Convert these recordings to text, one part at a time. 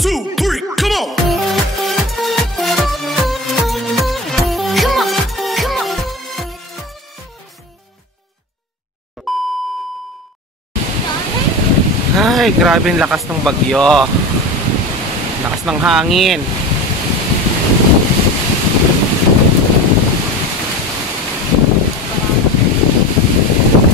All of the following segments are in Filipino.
2, 3, come on! Ay, grabe yung lakas ng bagyo. Lakas ng hangin.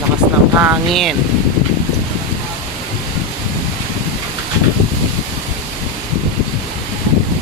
Lakas ng hangin.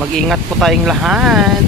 Mag-ingat po tayong lahat.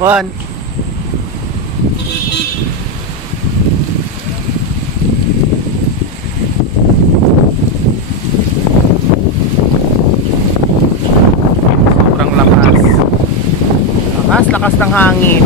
One. Sobrang lakas. Lakas ng hangin.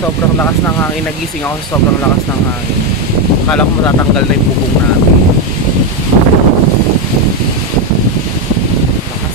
Sobrang lakas ng hangin. Nagising ako sa sobrang lakas ng hangin. Akala ko matatanggal na yung bubong namin. Lakas.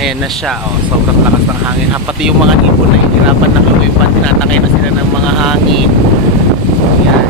Ayan na siya. Oh. Sobrang lakas ng hangin. Pati yung mga ibon na hinirapan na lumipad. Tinatakay na sila ng mga hangin. Ayan.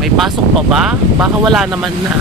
May pasok pa ba? Baka wala naman na.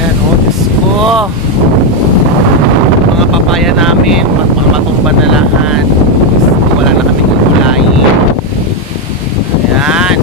Ayan, oh, Diyos ko. Mga papaya namin, matumba na lahat. Wala na kaming gulayin. Ayan.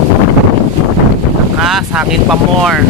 Lakas, hangin pa more.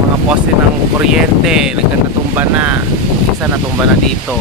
Mga poste ng kuryente, nagkanatumba na. Isa natumba na dito.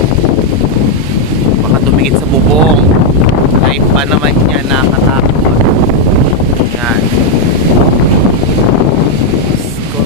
Baka tumigit sa bubong. Ay pa naman niya, nakatakot. Yan.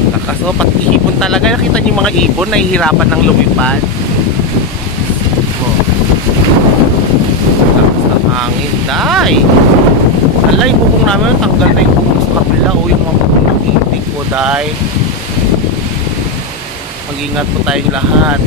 Lakas. O, pati ibon talaga. Nakita niyo yung mga ibon nahihirapan ng lumipad. O. Lakas ng hangin. Day! Alay, bubong namin. Tanggal na yung bubong sa kapila. O, yung mga bubong ng itik. O, day. Mag-ingat po tayong lahat.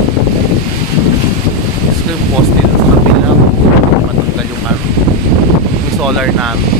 Gusto yung poste sa kapila. O, matanggal yung solar namin.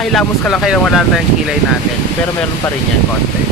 Hilamos ka lang kayo, wala na yung kilay natin, pero meron pa rin yan konti.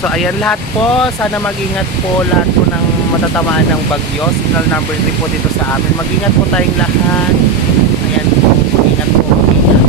So ayan lahat po, sana mag-ingat po lahat po ng matatamaan ng bagyo. Signal number 3 po dito sa amin. Mag-ingat po tayong lahat. Ayan po, mag-ingat po, mag-ingat.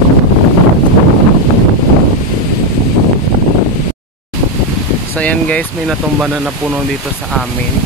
So ayan guys, may natumba na puno dito sa amin.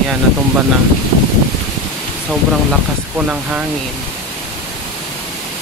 Ayan, natumba na. Sobrang lakas po ng hangin.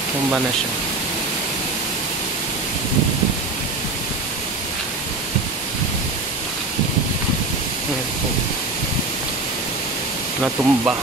Tumba na siya. Ayan po. Natumba.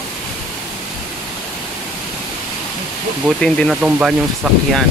Buti hindi natumba yung sasakyan.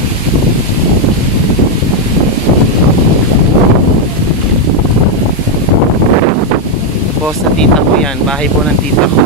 Po sa tita ko yan. Bahay po ng tita ko.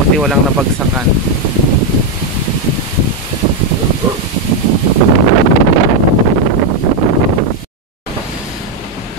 Buti walang nabagsakan.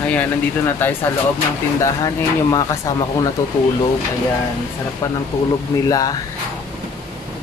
Ayan, nandito na tayo sa loob ng tindahan. Ayan yung mga kasama kong natutulog. Ayan, sarap pa ng tulog nila.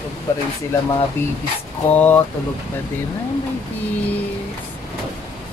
Tulog pa rin sila mga babies ko. Tulog pa din. Ay, babies.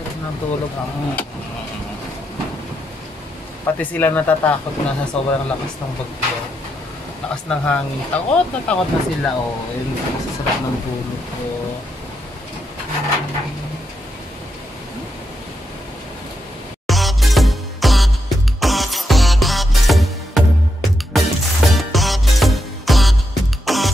Sarap ng tulog. Pati sila natatakot na sa sobrang lakas ng bagyo. Lakas ng hangin. Takot na sila. Oh, ayun, sarap ng tulog ko.